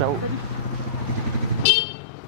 Ciao.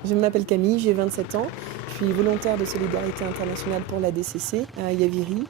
Je m'appelle Camille, j'ai 27 ans. Je suis volontaire de solidarité internationale pour la DCC à Yaviri,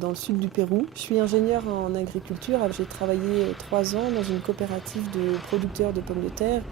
dans le sud du Pérou. Je suis ingénieure en agriculture. J'ai travaillé 3 ans dans une coopérative de producteurs de pommes de terre.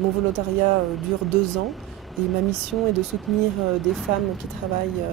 Mon volontariat dure 2 ans et ma mission est de soutenir des femmes qui travaillent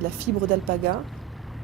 la fibre d'alpaga.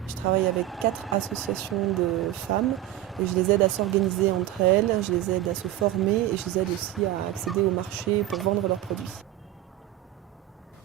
Je travaille avec 4 associations de femmes et je les aide à s'organiser entre elles, je les aide à se former et je les aide aussi à accéder au marché pour vendre leurs produits.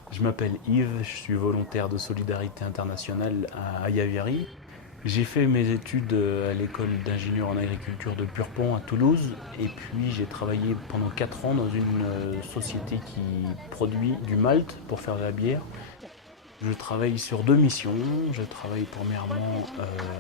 Je m'appelle Yves, je suis volontaire de solidarité internationale à Yaviri. J'ai fait mes études à l'école d'ingénieur en agriculture de Purpont à Toulouse et puis j'ai travaillé pendant 4 ans dans une société qui produit du malt pour faire de la bière. Je travaille sur 2 missions. Je travaille premièrement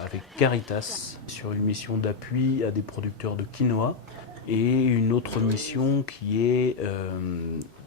avec Caritas sur une mission d'appui à des producteurs de quinoa et une autre mission qui est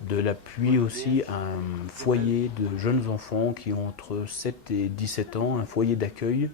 de l'appui aussi à un foyer de jeunes enfants qui ont entre 7 et 17 ans, un foyer d'accueil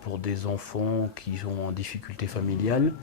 pour des enfants qui sont en difficulté familiale.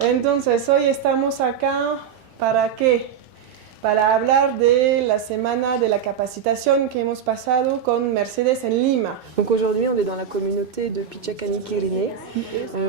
Entonces, hoy estamos acá, ¿para qué? Para hablar de la semana de la capacitación que hemos pasado con Mercedes en Lima. Donc aujourd'hui, on est dans la communauté de Pichacani-Quiriné.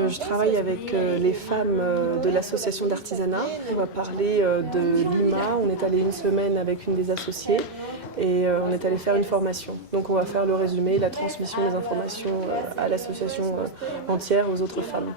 Je travaille avec les femmes de l'association d'artisanat. On va parler de Lima. On est allé une semaine avec une des associées et on est allé faire une formation. Donc on va faire le résumé, la transmission des informations à l'association entière, aux autres femmes.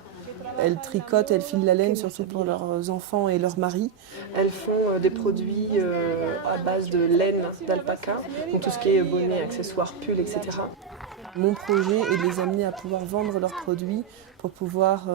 Elles tricotent, elles filent la laine, surtout pour leurs enfants et leurs maris. Elles font des produits à base de laine d'alpaca, donc tout ce qui est bonnet, accessoires, pulls, etc. Mon projet est de les amener à pouvoir vendre leurs produits pour pouvoir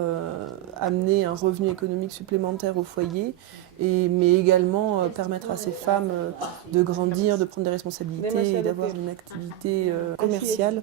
amener un revenu économique supplémentaire au foyer, mais également permettre à ces femmes de grandir, de prendre des responsabilités et d'avoir une activité commerciale.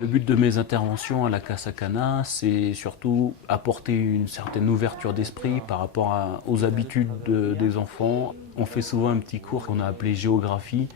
Le but de mes interventions à la Casa Cana, c'est surtout apporter une certaine ouverture d'esprit par rapport aux habitudes des enfants. On fait souvent un petit cours qu'on a appelé géographie.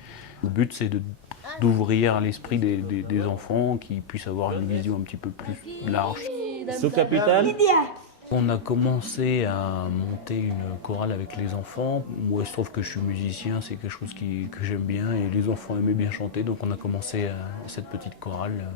Le but, c'est d'ouvrir l'esprit des enfants, qui puissent avoir une vision un petit peu plus large. Su capitale. On a commencé à monter une chorale avec les enfants. Moi, il se trouve que je suis musicien, c'est quelque chose que j'aime bien et les enfants aimaient bien chanter, donc on a commencé cette petite chorale.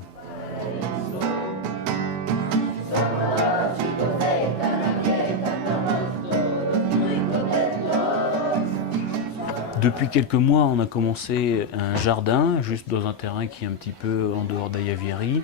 Depuis quelques mois, on a commencé un jardin, juste dans un terrain qui est un petit peu en dehors d'Ayaviri.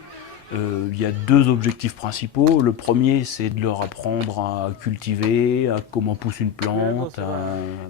Il y a 2 objectifs principaux. Le premier, c'est de leur apprendre à cultiver, à comment pousse une plante.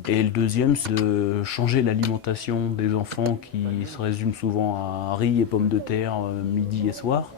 Et le deuxième, c'est de changer l'alimentation des enfants qui se résume souvent à riz et pommes de terre midi et soir.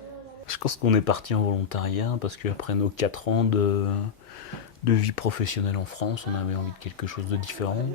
Je pense qu'on est parti en volontariat parce qu'après nos 4 ans de vie professionnelle en France, on avait envie de quelque chose de différent.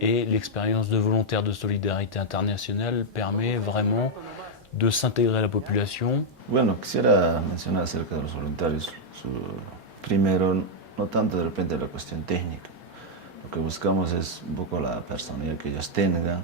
Et l'expérience de volontaire de solidarité internationale permet vraiment de s'intégrer à la population. Bueno, quisiera mencionar acerca de los voluntarios. Primero, no tanto de repente la cuestión técnica. Lo que buscamos es un poco la personalidad que ellos tengan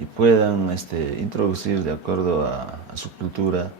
y puedan introducir de acuerdo a su cultura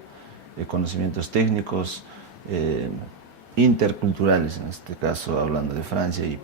conocimientos técnicos interculturales, en este caso hablando de Francia y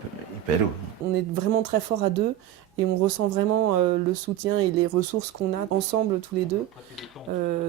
Perú. On est vraiment très fort à 2 et on ressent vraiment le soutien et les ressources qu'on a ensemble tous les 2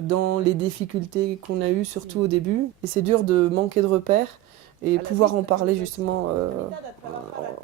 dans les difficultés qu'on a eues, surtout au début. Et c'est dur de manquer de repères et pouvoir en parler justement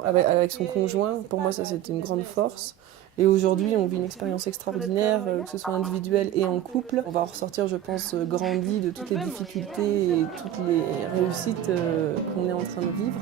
avec son conjoint. Pour moi, ça c'était une grande force. Et aujourd'hui, on vit une expérience extraordinaire, que ce soit individuelle et en couple. On va en ressortir, je pense, grandi de toutes les difficultés et toutes les réussites qu'on est en train de vivre.